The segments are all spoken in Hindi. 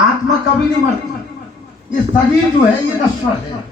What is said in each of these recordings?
आत्मा कभी नहीं मरती। ये शरीर जो है ये नश्वर है,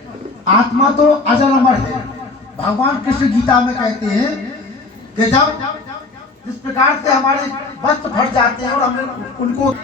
आत्मा तो अजर अमर है। भगवान कृष्ण गीता में कहते हैं कि जब जिस प्रकार से हमारे वस्त्र फट जाते हैं और हमें उनको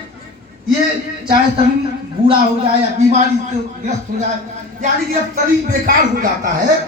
ये चाहे शरीर बूढ़ा हो जाए या बीमारी से ग्रस्त हो जाए, यानी कि जब शरीर बेकार हो जाता है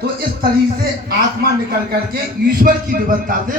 तो इस शरीर से आत्मा निकल करके ईश्वर की व्यवस्था से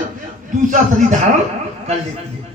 दूसरा शरीर धारण कर लेती है।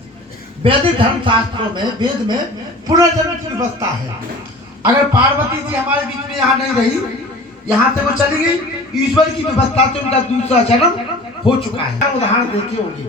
वैदिक धर्म शास्त्रों में वेद में पुनर्जन्म की व्यवस्था है। अगर पार्वती जी हमारे बीच में यहाँ नहीं रही, यहाँ से वो चली गई, ईश्वर की व्यवस्था से उनका दूसरा जन्म हो चुका है। उदाहरण देखे होंगे,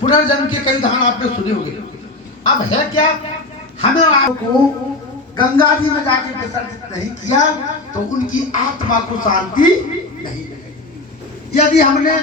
पुनर्जन्म के कई उदाहरण आपने सुने होंगे। अब है क्या, हमें आपको गंगा जी में जाके विसर्जित नहीं किया तो उनकी आत्मा को शांति नहीं मिलेगी। यदि हमने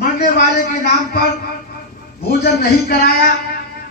मरने वाले के नाम पर भोजन नहीं कराया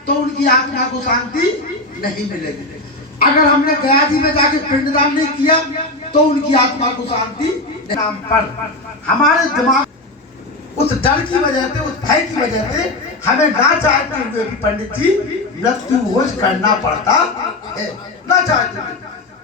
तो उनकी आत्मा को शांति नहीं मिलेगी। अगर हमने गया जी में जाके पिंडदान नहीं किया तो उनकी आत्मा को शांति नाम पर हमारे दिमाग उस डर की वजह से, उस भय की वजह से हमें ना चाहते हुए भी पंडित जी मृत्यु भोज करना पड़ता है। ना चाहते हुए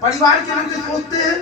परिवार के लोग सोचते हैं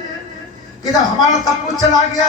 कि जब हमारा सब कुछ चला गया,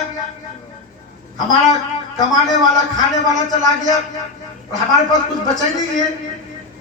हमारा कमाने वाला खाने वाला चला गया और हमारे पास कुछ बचा ही नहीं है,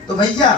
तो भैया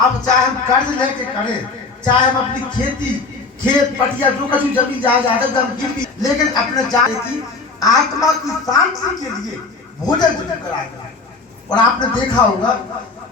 अब चाहे हम कर्ज लेके करें, चाहे हम अपनी खेती खेत पटिया जो कुछ जमीन जायदाद हम गिरवी, लेकिन अपने जाने की आत्मा की शांति के लिए भोजन जरूर कराएगा। और आपने देखा होगा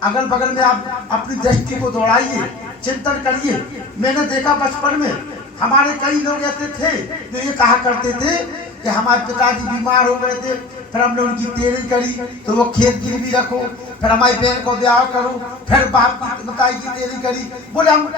अगल बगल में आप अपनी दृष्टि को दौड़ाइए, चिंतन करिए। मैंने देखा बचपन में हमारे कई लोग ऐसे थे जो ये कहा करते थे कि हमारे पिताजी बीमार हो गए थे, फिर हमने उनकी तेरी करी तो वो खेत गिरवी रखो, फिर हमारी बहन को ब्याह करो, फिर बाप की पिताई की तेरी करी। बोले हम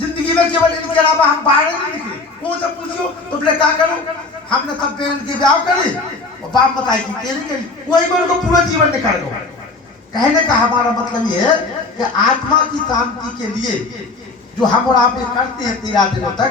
जिंदगी में केवल इनके अलावा हम बाहर नहीं निकले। वो सब पूछो तो बोले क्या करो, हमने सब बहन के ब्याह करे और बाप बताई की तेरी करी, वही में उनको पूरा जीवन निकाल दो। कहने का हमारा मतलब ये है कि आत्मा की शांति के लिए जो हम और आप करते हैं 13 दिनों तक,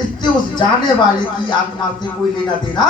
इससे उस जाने वाले की आत्मा से कोई लेना देना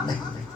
नहीं।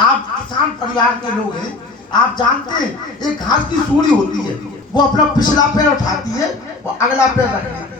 आप किसान परिवार के लोग हैं, आप जानते हैं एक घास की सूढ़ी होती है, वो अपना पिछला पैर उठाती है और अगला पैर रख लेती है।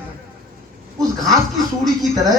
उस घास की सूढ़ी की तरह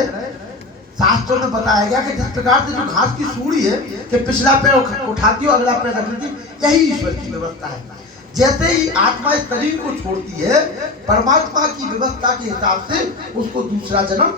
शास्त्रों में बताया गया कि जिस प्रकार से जो घास की सूढ़ी है कि पिछला पैर उठाती है और अगला पैर रख लेती है, यही ईश्वर की व्यवस्था है। जैसे ही आत्मा इस शरीर को छोड़ती है, परमात्मा की व्यवस्था के हिसाब से उसको दूसरा जन्म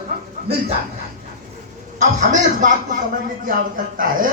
मिल जाता है। अब हमें इस बात को समझने की आवश्यकता है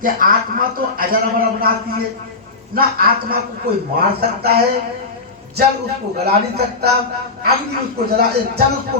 कि आत्मा तो अजर अमर अविनाशी है, ना आत्मा को कोई मार सकता है, जल उसको गला नहीं सकता, अग्नि उसको जला, जल उसको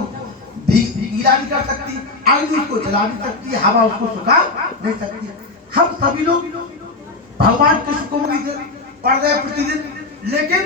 गीला नहीं कर सकती, अग्नि उसको जला नहीं सकती, हवा उसको सुखा नहीं सकती। हम सभी लोग भगवान कृष्ण को पढ़ रहे प्रतिदिन, लेकिन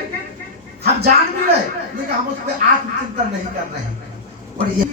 हम जान भी रहे, लेकिन हम उस पर आत्मचिंतन नहीं कर रहे हैं। और ये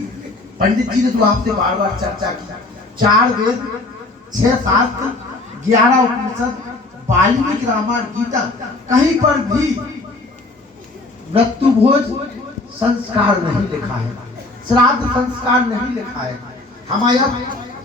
पंडित जी ने जो आपसे बार बार चर्चा की, 4 वेद, 6 शास्त्र, 11 उपनिषद, वाल्मीकि रामायण, गीता, कहीं पर भी मृत्यु भोज संस्कार नहीं लिखा है, श्राद्ध संस्कार नहीं लिखा है। हमारे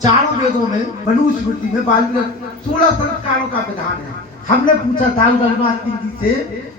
4 वेदों में, मनुस्मृति में, वाल्मीकि 16 संस्कारों का विधान है। हमने पूछा दाऊ रघुनाथ सिंह जी से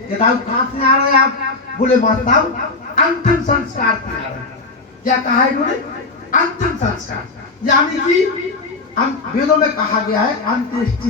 कि दाऊ कहाँ से आ रहे हैं आप? बोले माता अंतिम संस्कार से आ रहे हैं। क्या कहा है इन्होंने? अंतिम संस्कार, यानी कि वेदों में कहा गया है अंत्येष्टि,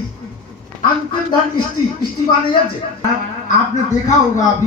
अंतिम धन इष्टि, इष्टि माने यज्ञ। आपने देखा होगा अभी